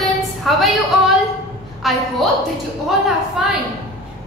students, how are you all? I hope that you all are fine.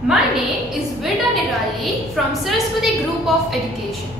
My name is Vida Nirali from Saraswati Group of Education.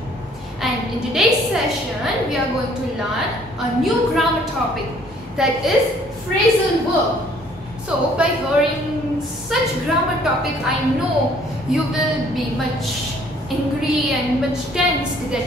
And in today's session, we are going to learn a new grammar topic, that is phrasal verb. So by hearing such grammar topic, I know you will be much angry and much tense that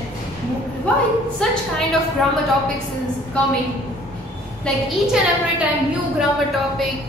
why such kind of grammar topics is coming. Like each and every time new grammar topic,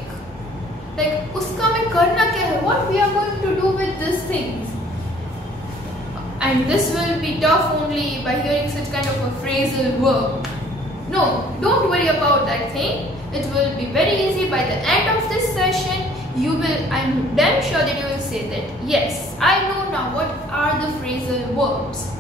like uska mein karna kya hai, what we are going to do with these things. And this will be tough only by hearing such kind of a phrasal verb. No, don't worry about that thing. It will be very easy. By the end of this session, you will, I'm damn sure that you will say that, yes, I know now what are the phrasal verbs.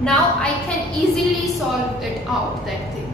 Now I can easily solve it out, that thing.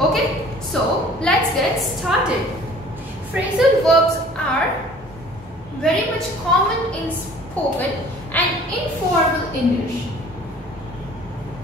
Okay, so let's get started. Phrasal verbs are very much common in spoken and informal English.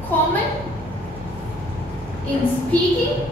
Common in speaking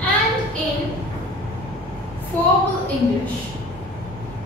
and in formal English.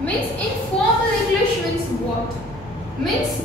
Means informal English means what? Means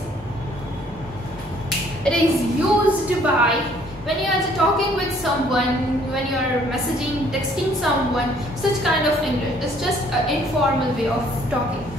it is used by when you are talking with someone, when you are messaging, texting someone, such kind of English. It's just an informal way of talking.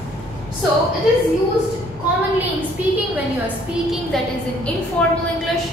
So it is used commonly in speaking when you are speaking, that is in informal English,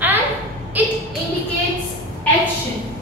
and it indicates action.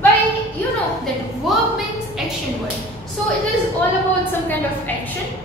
By you know that verb means action word. So it is all about some kind of action.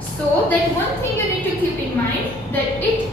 So that one thing you need to keep in mind, that it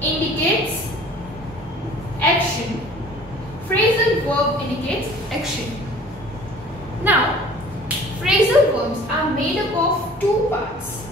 indicates action. Phrasal verb indicates action. Now, phrasal verbs are made up of two parts.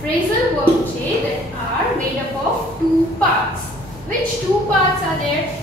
Phrasal verbs that are made up of two parts. Which two parts are there?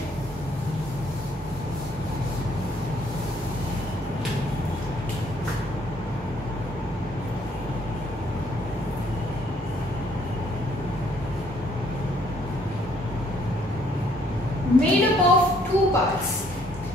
Made up of two parts,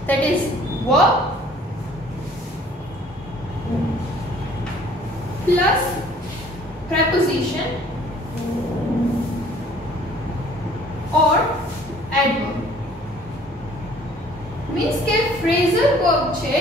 that is verb plus preposition or adverb. Means કે phrasal verb છે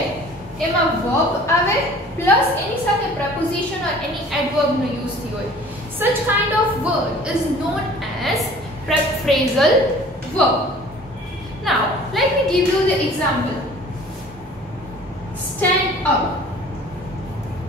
એમાં verb આવે plus એની સાથે preposition or any adverb no use થયો હોય. Such kind of word is known as phrasal verb. Now, let me give you the example. Stand up.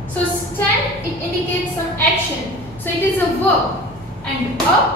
So, stand, it indicates some action. So, it is a verb. And up,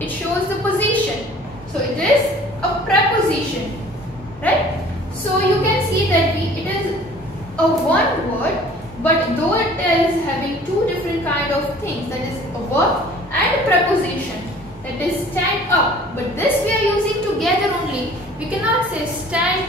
it shows the position. So, it is a preposition. Right? So, you can see that it is a one word, but though it is having two different kind of things, that is a verb and a preposition. That is stand up. But this we are using together only. We cannot say stand,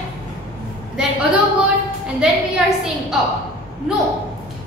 then other word, and then we are saying up. No,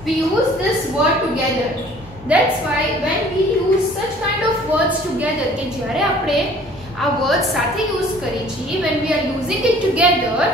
we use this word together. That's why when we use such kind of words together, કે જ્યારે આપણે આ words સાથે use કરીએ છીએ, when we are using it together,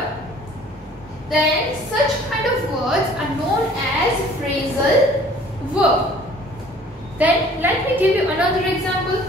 then such kind of words are known as phrasal verb. Then let me give you another example.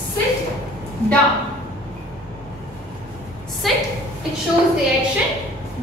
Sit down. Sit, it shows the action.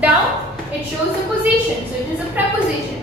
Down, it shows the position. So it is a preposition.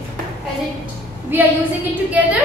And we are using it together.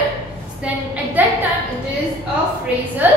Then at that time it is a phrasal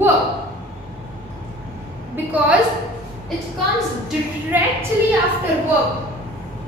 verb. Because it comes directly after verb.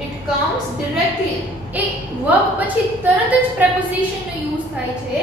It comes directly. A verb પછી તરત જ preposition નો use થાય છે.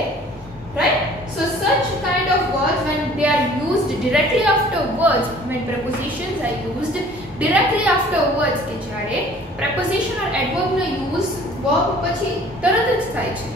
Right? So such kind of words, when they are used directly after words, when prepositions are used directly after words, કે જ્યારે preposition or adverb no use verb પછી તરત જ થાય છે,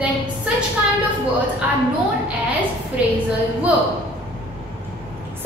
then such kind of words are known as phrasal verb.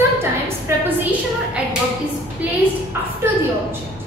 Sometimes preposition or adverb is placed after the object.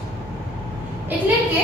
એટલે કે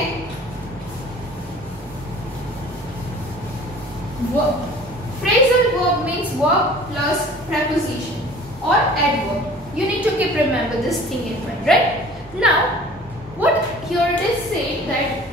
phrasal verb means verb plus preposition or adverb. You need keep remember this thing in mind, right? Now, what here it is saying that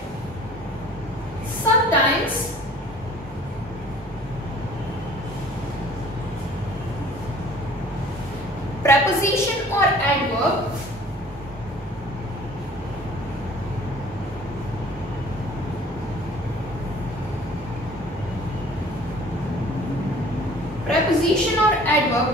sometimes preposition or adverb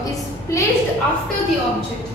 is placed after the object.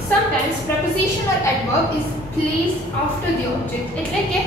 Sometimes preposition or adverb is placed after the object. એટલે કે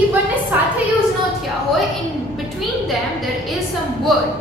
એ બંને સાથે use ન થયા હોય, in between them there is some word.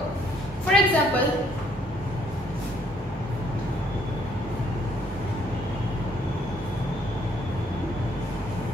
For example,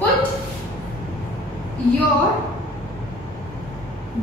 put your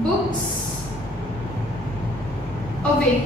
books away.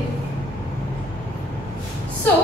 So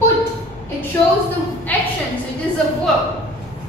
put, it shows the action, so it is a verb.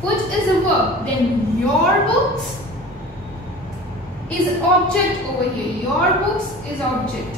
Put is a verb, then your books is object over here. Your books is object,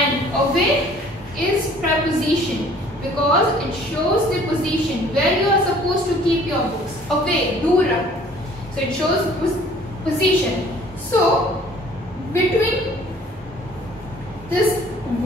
and away is preposition because it shows the position where you are supposed to keep your books. Away, dura. So it shows position. So between this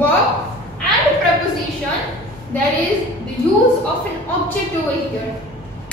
verb and preposition there is the use of an object over here.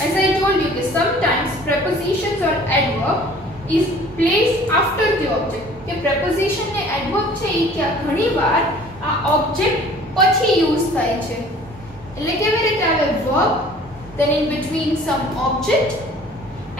As I told you, sometimes prepositions or adverb is placed after the object. કે preposition ને adverb છે એ કે ઘણીવાર આ object પછી use થાય છે. એટલે કેવી રીતે આવે? verb, then in between some object,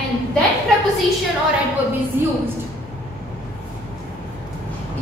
and then preposition or adverb is used.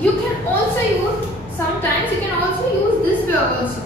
You can also use, sometimes you can also use this way also.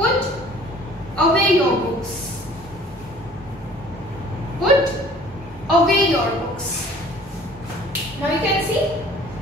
Put away your books. Put away your books. Now you can see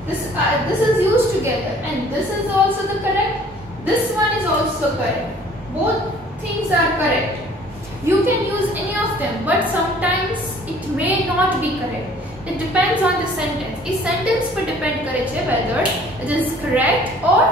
this is used together, and this is also the correct. This one is also correct. Both things are correct. You can use any of them, but sometimes it may not be correct. It depends on the sentence. This sentence पर depend करे छे whether it is correct or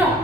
not.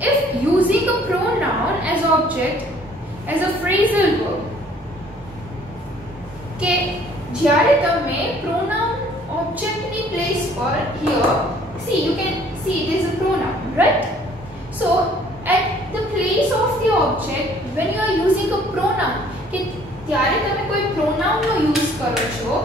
If using a pronoun as object, as a phrasal verb, કે જ્યારે તમે pronoun object ની place પર here, see you can see it is a pronoun, right? So at the place of the object, when you are using a pronoun, કે ત્યારે તમે કોઈ pronoun નો use કરો છો,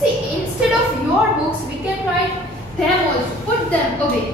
see instead of your books we can write them also. Put them away.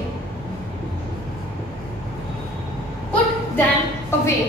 Put them away.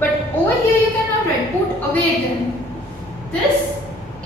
But over here you cannot write put away them. This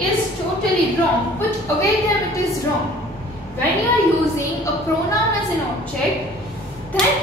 is totally wrong. Put away them, it is wrong. When you are using a pronoun as an object, then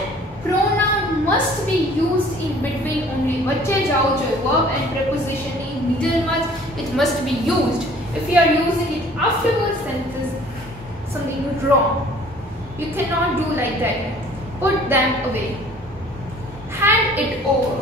pronoun must be used in between only. વચ્ચે જાઓ જોઈએ verb and preposition in middle માં it must be used. If you are using it afterwards, then it is something wrong. You cannot do like that. Put them away. Hand it over.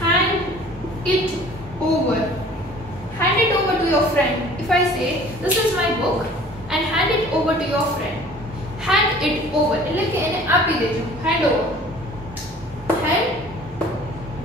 Hand it over. Hand it over to your friend. If I say this is my book and hand it over to your friend, hand it over એટલે કે એને આપી દેજો. Hand over. Hand,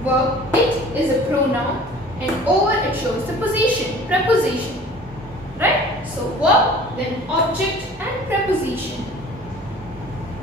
verb, it is a pronoun, and over it shows the position, preposition, right? So verb, then object and preposition.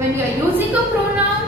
When you are using a pronoun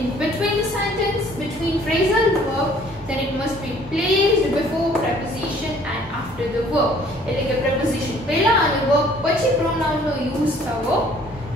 in between the sentence, between phrasal verb, then it must be placed before preposition and after the verb. એટલે કે preposition પહેલા અને verb પછી pronoun નો use થવો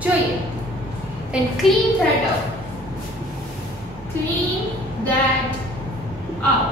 જોઈએ. And clean that up. Clean that up.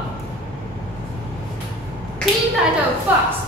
Clean that up fast.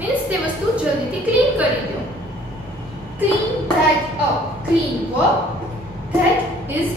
Means તે વસ્તુ જલ્દીથી clean કરી દો. Clean that up. Clean verb. That is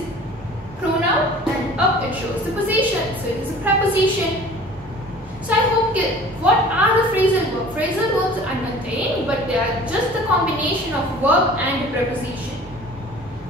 pronoun, and up it shows the position. So it is a preposition. So I hope what are the phrasal verbs? Phrasal verbs are nothing but they are just the combination of verb and preposition.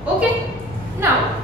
Okay. Now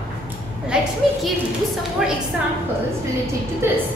let me give you some more examples related to this.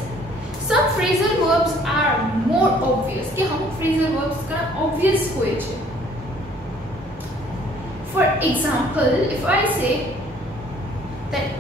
Some phrasal verbs are more obvious. कि हम phrasal verbs का obvious होए छे. For example, if I say that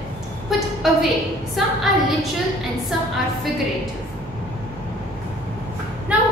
put away, some are literal and some are figurative. Now,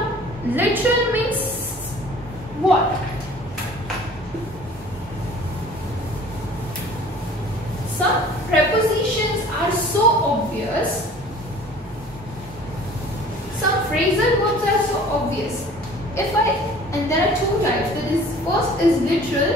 literal means what? Some prepositions are so obvious. Some phrasal verbs are so obvious. And there are two types. That is, first is literal.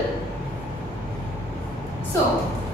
So,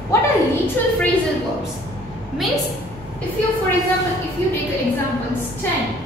what are literal phrasal verbs? Means, if you, for example, if you take an example, stand.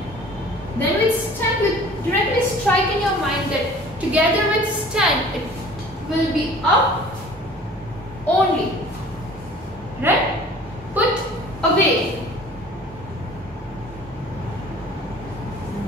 Then with stand, you directly strike in your mind that together with stand, it will be up only. Right? Put away.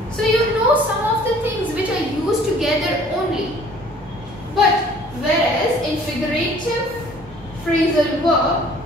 So you know some of the things which are used together only. But whereas in figurative phrasal verb,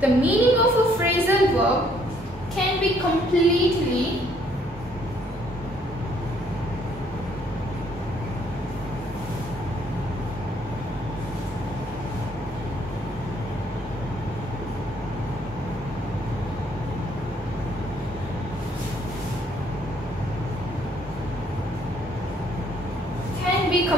the meaning of a phrasal verb can be completely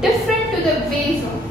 different to the base verb.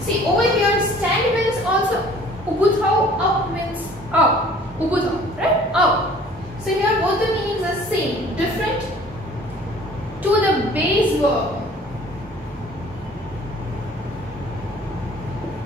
See, over here stand means also ubudhau, up means up, ubudhau, right? Up. So here both the meanings are same, different to the base verb.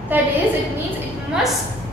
That is, it means it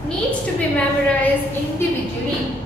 needs to be memorized individually.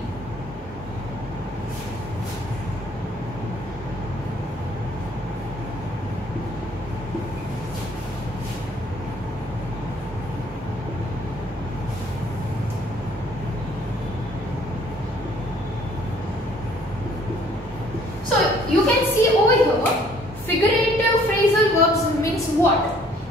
So you can see over here, figurative phrasal verbs means what?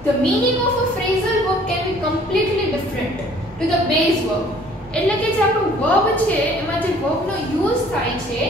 The meaning of a phrasal verb can be completely different to the base verb. એટલે કે જે આપણો verb છે એમાં જે verb નો use થાય છે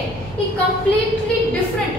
એ completely different.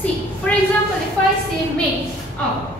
See, for example, if I say make up,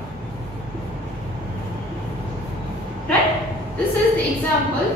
right? This is the example,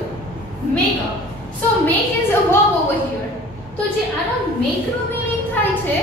make up. So make is a verb over here. તો જે આનો make નો meaning થાય છે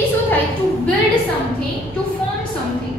એ શું થાય? To build something, to form something.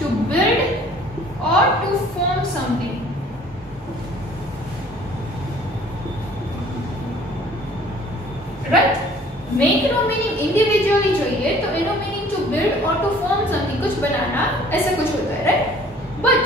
To build or to form something. Right? Make no meaning individually चाहिए तो इनो meaning to build or to form something, कुछ बनाना ऐसा कुछ होता है, right? But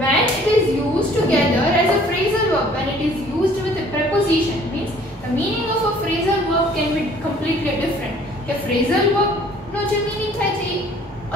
when it is used together as a phrasal verb, when it is used with a preposition, means the meaning of a phrasal verb can be completely different. કે phrasal verb નો જે meaning થાય છે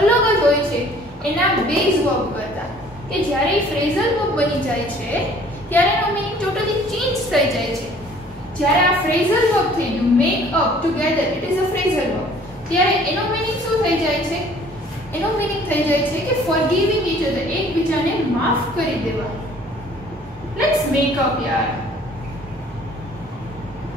અલગ જ હોય છે એના base verb કરતા. કે જ્યારે phrasal verb બની જાય છે ત્યારે એનો meaning totally change થઈ જાય છે. જ્યારે આ phrasal verb થઈ ગયું make up together, it is a phrasal verb. ત્યારે એનો meaning શું થઈ જાય છે? એનો meaning થઈ જાય છે કે forgiving each other, એકબીજાને માફ કરી દેવા. Let's make up yaar.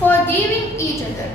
Forgiving each other.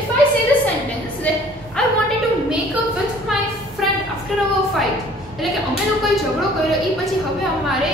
If I say the sentence that I wanted to make up with my friend after our fight, એટલે કે અમે લોકોએ ઝઘડો કર્યો એ પછી હવે અમારે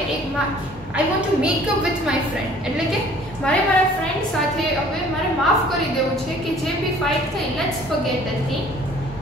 I want to make up with my friend, એટલે કે મારે મારા ફ્રેન્ડ સાથે હવે મારે માફ કરી દેવું છે કે જે બી ફાઇટ થઈ, let's forget that thing,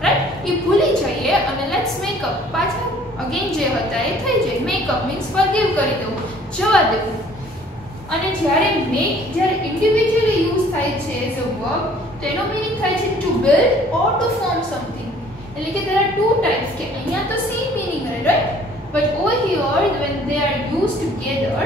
right? એ ભૂલી જઈએ અને let's make up, પાછા again જે હતા એ થઈ જાય. make up means forgive કરી દેવું, જવા દેવું. અને જ્યારે individually use થાય છે as a verb, તો એનો meaning થાય છે to build or to form something. એટલે કે there are two types, કે અહીંયા તો same meaning રહે, right? But over here, when they are used together,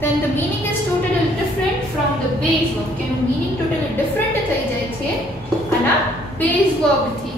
then the meaning is totally different from the base verb. કે meaning totally different થઈ જાય છે આના base verb થી.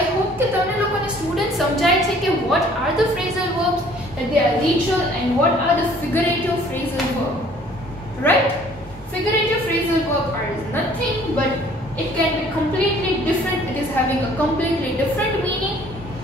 I hope કે તમને લોકોને સ્ટુડન્ટ સમજાય છે કે what are the phrasal verbs, that they are literal, and what are the figurative phrasal verb. Right? Figurative phrasal verb are nothing but it can be completely different. It is having a completely different meaning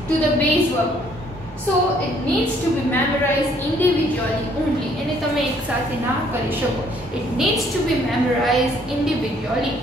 to the base verb. So it needs to be memorized individually only. એને તમે એક સાથે ના કરી શકો. It needs to be memorized individually.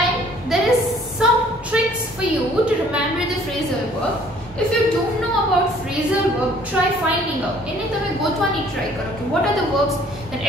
And there is some tricks for you to remember the phrasal verb. If you don't know about phrasal verb, try finding out. એને તમે ગોતવાની try કરો કે what are the verbs that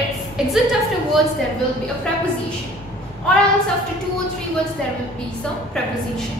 exist after words there will be a preposition, or else after 2 or 3 words there will be some preposition.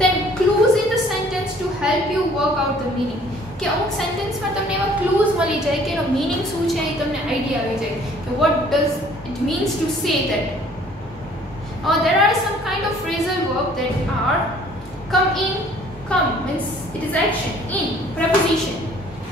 Then clues in the sentence to help you work out the meaning. કે અમુક સેન્ટેન્સમાં તમને એવા clues મળી જાય કે એનો meaning શું છે એ તમને આઈડિયા આવી જાય કે what does it means to say that. There are some kind of phrasal verb that are come in. Come means it is action. In, preposition.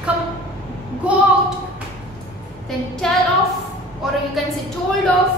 Come, go out. Then tell off, or you can say told off.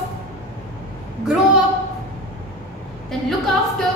Grow up. Then look after.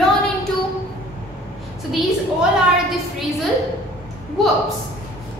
Run into. So these all are the phrasal verbs.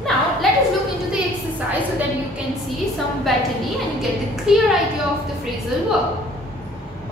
Now let us look into the exercise so that you can see some betterly and you get the clear idea of the phrasal verb.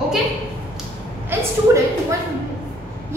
Okay? And student,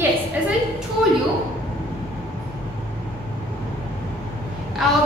yes, as I told you,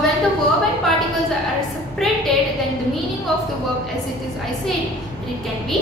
when the verb and particles are separated, then the meaning of the verb as it is, I said, it can be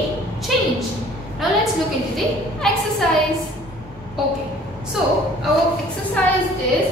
changed. Now let's look into the exercise. Okay, so our exercise is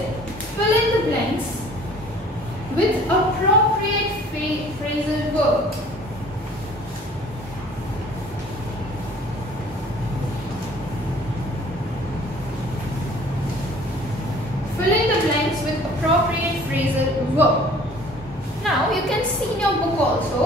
fill in the blanks with appropriate phrasal verb. Fill in the blanks with appropriate phrasal verb. Now you can see in your book also,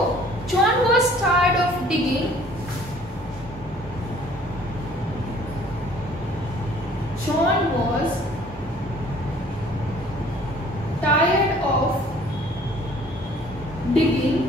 John was tired of digging. John was tired of digging.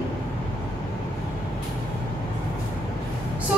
So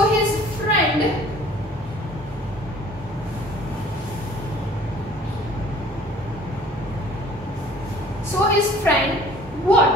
his friend what?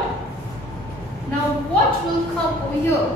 Now what will come over here?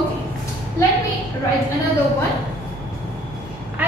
Okay, let me write another one.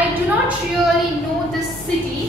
I do not really know this city.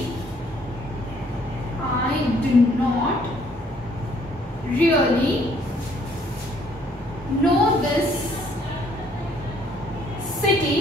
I do not really know this city.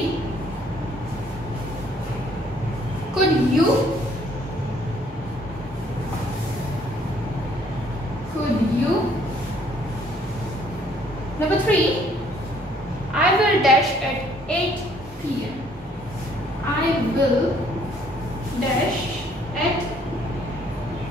Could you? Number 3, I will dash at 8 p.m. I will dash at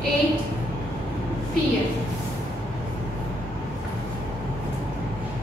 8 p.m.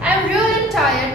I am really tired.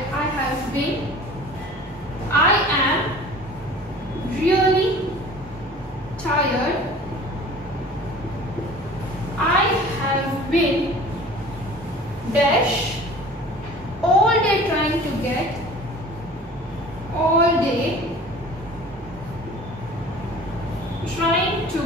I am really tired. I have been dash all day trying to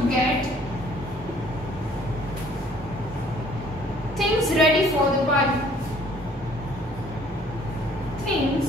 get things ready for the party. Things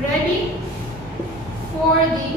ready for the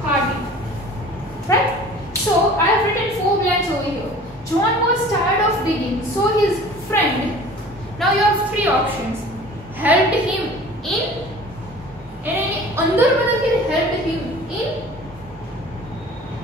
party. Right? So I have written 4 blanks over here. John was tired of digging, so his friend, now you have 3 options, helped him in, and under helped him in,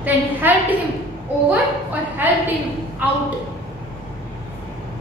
then helped him over, or helped him out.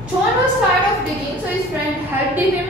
John was tired of digging, so his friend helped him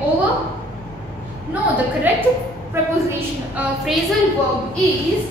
over. No, the correct preposition, phrasal verb is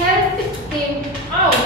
helped him out.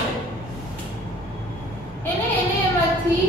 એને એમાંથી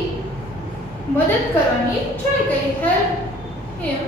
મદદ કરવાની try કરી, help him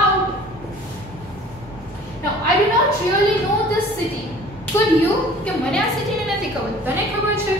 out. Now I do not really know this city. Could you? કે મને આ સિટીને નથી ખબર, તને ખબર છે?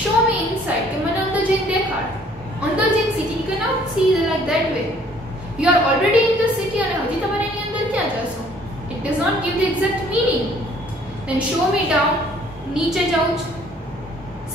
Show me inside, કે મને અંદર જઈને દેખાડ. અંદર જઈને city, you cannot see it like that way. You are already in the city અને હજી તમારે એની અંદર ક્યાં જશો? It does not give the exact meaning. Then show me down. નીચે જાઉં છું.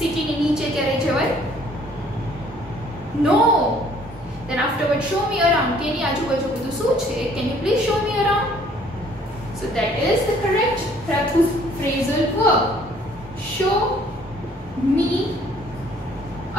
city ની નીચે ક્યારે જવાય? No. Then afterwards show me around. કે એની આજુબાજુ બધું શું છે? Can you please show me around? So that is the correct phrasal verb. Show me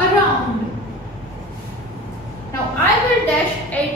around. Now I will dash at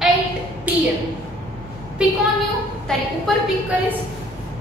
8 p.m. Pick on you. તારી ઉપર pick કરીશ.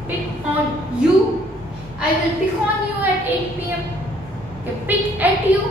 Pick on you. I will pick on you at 8 p.m. Okay, pick at you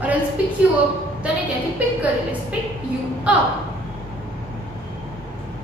or else pick you up. તને ત્યાંથી pick કરી લઈશ. Pick you up.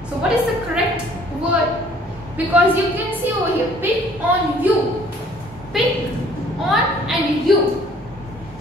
So what is the correct word? Because you can see over here, pick on you. Pick on and you.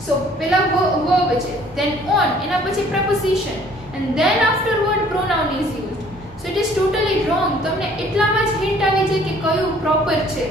So pela verb છે, then on એના પછી preposition and then afterward pronoun is used. So it is totally wrong. તમને એટલામાં જ hint આવી જાય કે કયું proper છે.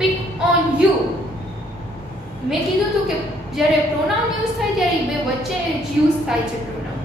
Pick on you. મેં કીધું હતું કે જ્યારે pronoun use થાય ત્યારે બે વચ્ચે use થાય છે pronoun.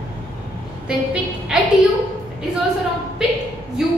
Then pick at you, it is also wrong. Pick you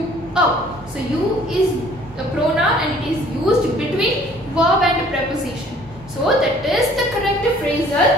up. So you is the pronoun and it is used between verb and preposition. So that is the correct phrasal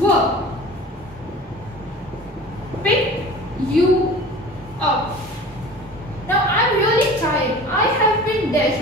verb. Pick you up. Now I am really tired. I have been dashed.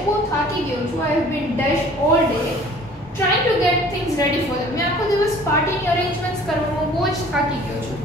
I have been dashed all day trying to get things ready for them. मैं आपको दिवस party arrangements કરવામાં બહુ જ થાકી ગયો છું.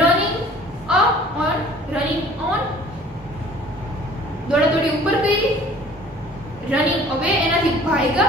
Running up on, running on. દોડાદોડી ઉપર ગઈ. Running away એનાથી ભાગ્યા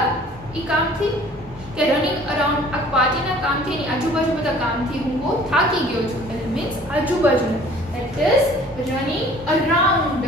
ઈ કામથી કે running around આ પાર્ટીના કામથી એની આજુબાજુ બધા કામથી હું બહુ થાકી ગયો છું. It means આજુબાજુ. That is running around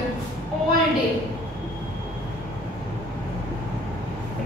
all day.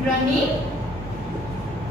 Running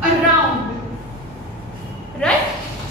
around. Right?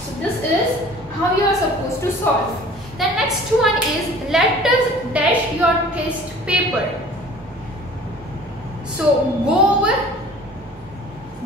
So this is how you are supposed to solve. The next one is let us dash your test paper. So go over,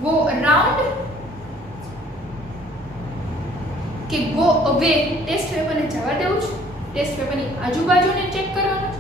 go around, કે go away. Test પેપરને જવા દેવું છે? Test પેપરની આજુબાજુને check કરવાનું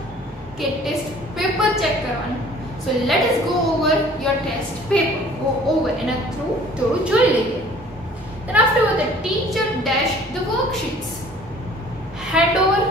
કે test paper check કરવાનું? So let us go over your test paper. Go over એના through થોડું જોઈ લઈએ. Then afterward the teacher dashed the worksheets. Hand over,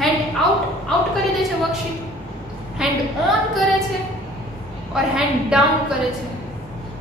hand out કરી દે છે વર્કશીટ. hand on કરે છે or hand down કરે છે.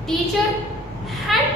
Teacher hand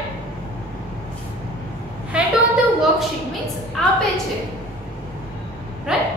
on the worksheet means આપે છે. Right?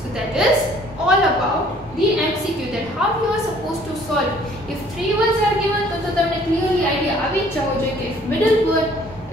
So that is all about the MCQ, that how you are supposed to solve. If 3 words are given તો તમને clearly idea આવી જ જવો જોઈએ કે if middle word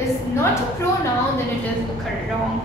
is not a pronoun then it is a wrong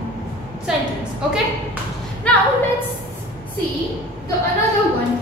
sentence. Okay? Now let's see the another one.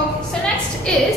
Okay, so next is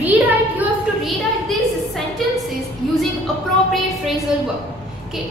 rewrite. You have to rewrite these sentences using appropriate phrasal verb. Okay,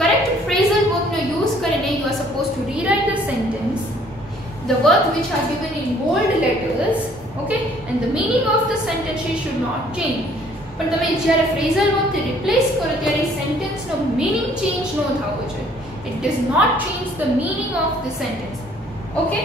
correct phrasal verb no use karine you are supposed to rewrite the sentence, the words which are given in bold letters, okay, and the meaning of the sentences should not change. પણ તમે જ્યારે phrasal verb થી replace કરો ત્યારે sentence નો meaning change no થવો જોઈએ. It does not change the meaning of the sentence. Okay?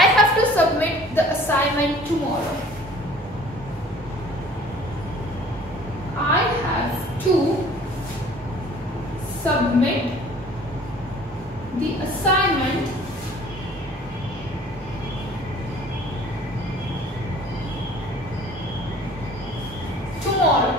I have to submit the assignment tomorrow. I have to submit the assignment tomorrow.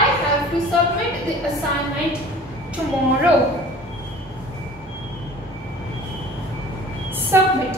I have to submit the assignment tomorrow. Submit.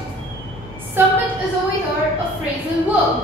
Submit is over here a phrasal verb.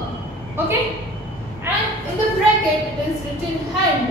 Okay? And in the bracket it is written hand.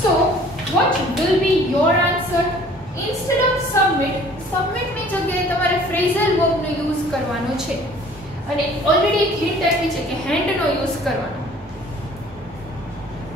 So what will be your answer? Instead of submit, submit ની જગ્યાએ તમારે phrasal verb નો use કરવાનો છે અને already એક hint આપી છે કે હેન્ડ નો યુઝ કરવાનો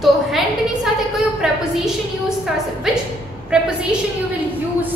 તો હેન્ડ ની સાથે કયું preposition યુઝ થશે which preposition you will use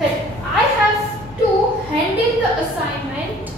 that I have to handle the assignment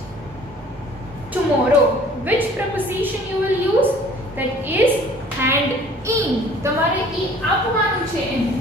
tomorrow which preposition you will use that is hand in તમારે ઈ આપવાનું છે એને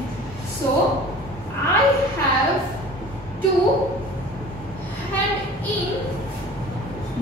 so I have to hand in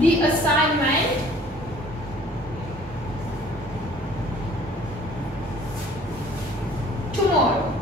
the assignment tomorrow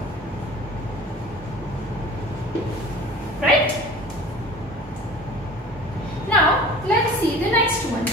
right now let's see the next one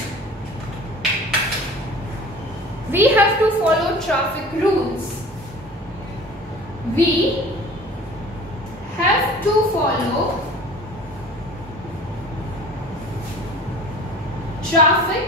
we have to follow traffic rules we have to follow traffic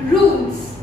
rules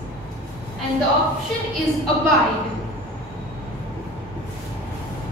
and the option is abide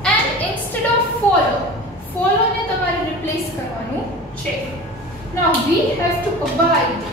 and instead of follow ને તમારે replace કરવાનું છે now we have to abide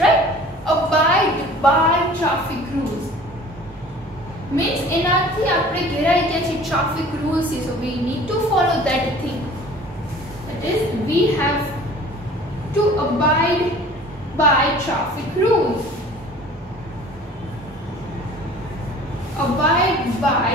right abide by traffic rules means એનાથી આપણે ઘેરાઈ ગયા છે traffic rules so we need to follow that thing that is we have to abide by traffic rules abide by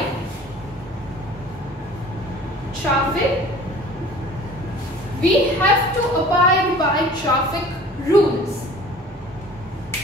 traffic we have to abide by traffic rules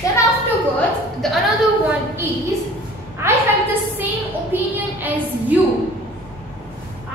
then afterwards the another one is I have the same opinion as you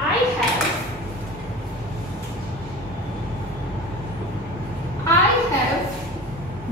I have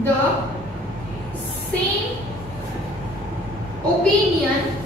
the same opinion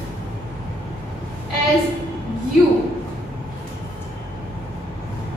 as you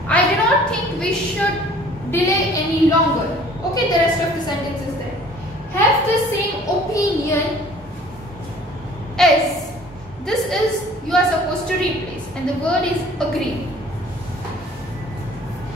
I do not think we should delay any longer okay the rest of the sentence is there have the same opinion as this is you are supposed to replace and the word is agree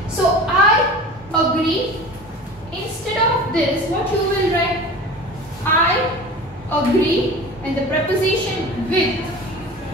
so I agree instead of this what you will write I agree and the preposition with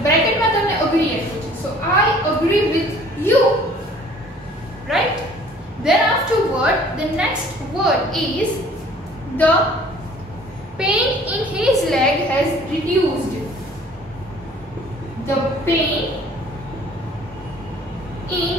bracket માં તમને agree આપ્યું છે so I agree with you right then afterward the next word is the pain in his leg has reduced the pain in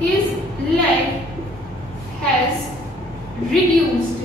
his leg has reduced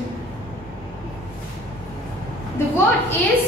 the word is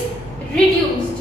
reduced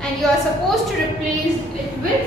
and you are supposed to replace it with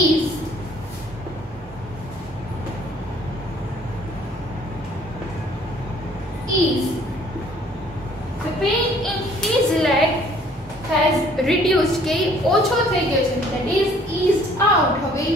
ease ease the pain in his leg has reduced કે ઓછો થઈ ગયો છે that is eased out હવે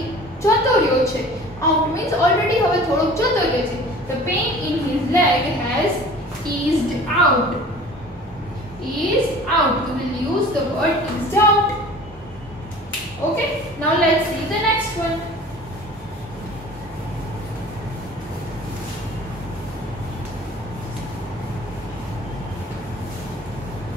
જતો રહ્યો છે out means already હવે થોડોક જતો રહ્યો છે the pain in his leg has eased out eased out we will use the word eased out okay now let's see the next one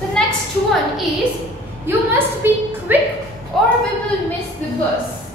the next one is you must be quick or we will miss the bus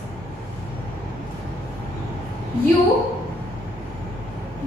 you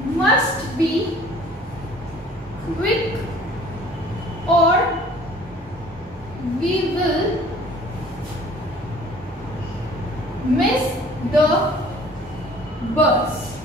must be quick or we will miss the bus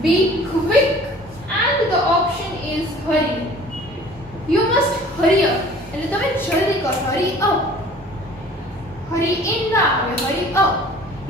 be quick and the option is hurry you must hurry up એટલે તમે જલ્દી કરો hurry up hurry in ના આવે hurry up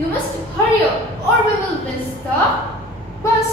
you must hurry up or we will miss the bus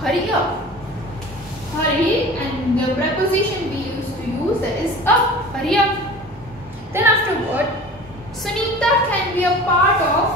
hurry up hurry and the preposition we used to use that is up hurry up then afterward Sunita can be a part of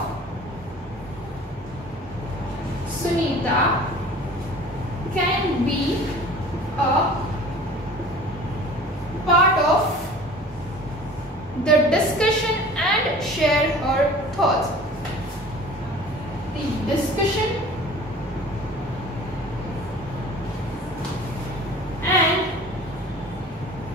Sunita can be a part of the discussion and share her thoughts. The discussion and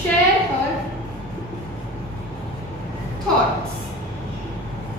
share her thoughts.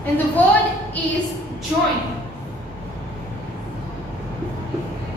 And the word is join.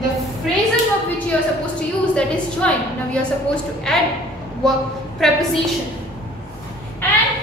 The phrasal verb which you are supposed to use, that is join. Now we are supposed to add verb preposition. And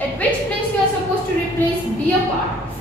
at which place we are supposed to replace be a part of.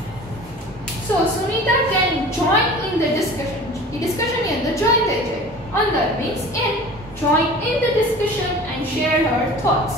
So Sunita can join in the discussion. The discussion in the join the jai. Under means in. Join in the discussion and share her thoughts.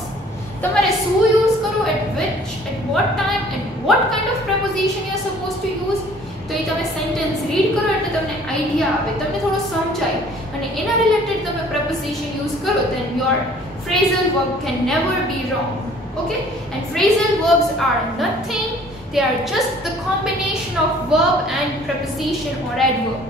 તમારે શું use કરો, at which, at what time, and what kind of preposition you are supposed to use. તો એ તમે sentence read કરો એટલે તમને idea આવે, તમને થોડો સમજાય અને એના રિલેટેડ તમે preposition use કરો, then your phrasal verb can never be wrong. Okay? And phrasal verbs are nothing. They are just the combination of verb and preposition or adverb.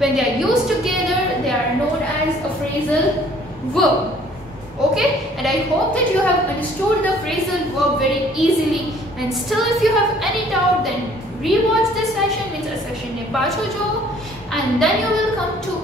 When they are used together, they are known as a phrasal verb. Okay? And I hope that you have understood the phrasal verb very easily. And still, if you have any doubt, then rewatch this session, means a session ne pacho jo, and then you will come to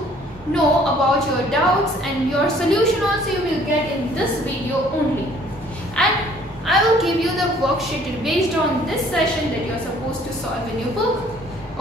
know about your doubts, and your solution also you will get in this video only. And I will give you the worksheet based on this session that you are supposed to solve in your book.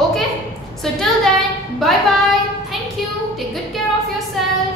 Okay? So till then, bye bye. Thank you. Take good care of yourself.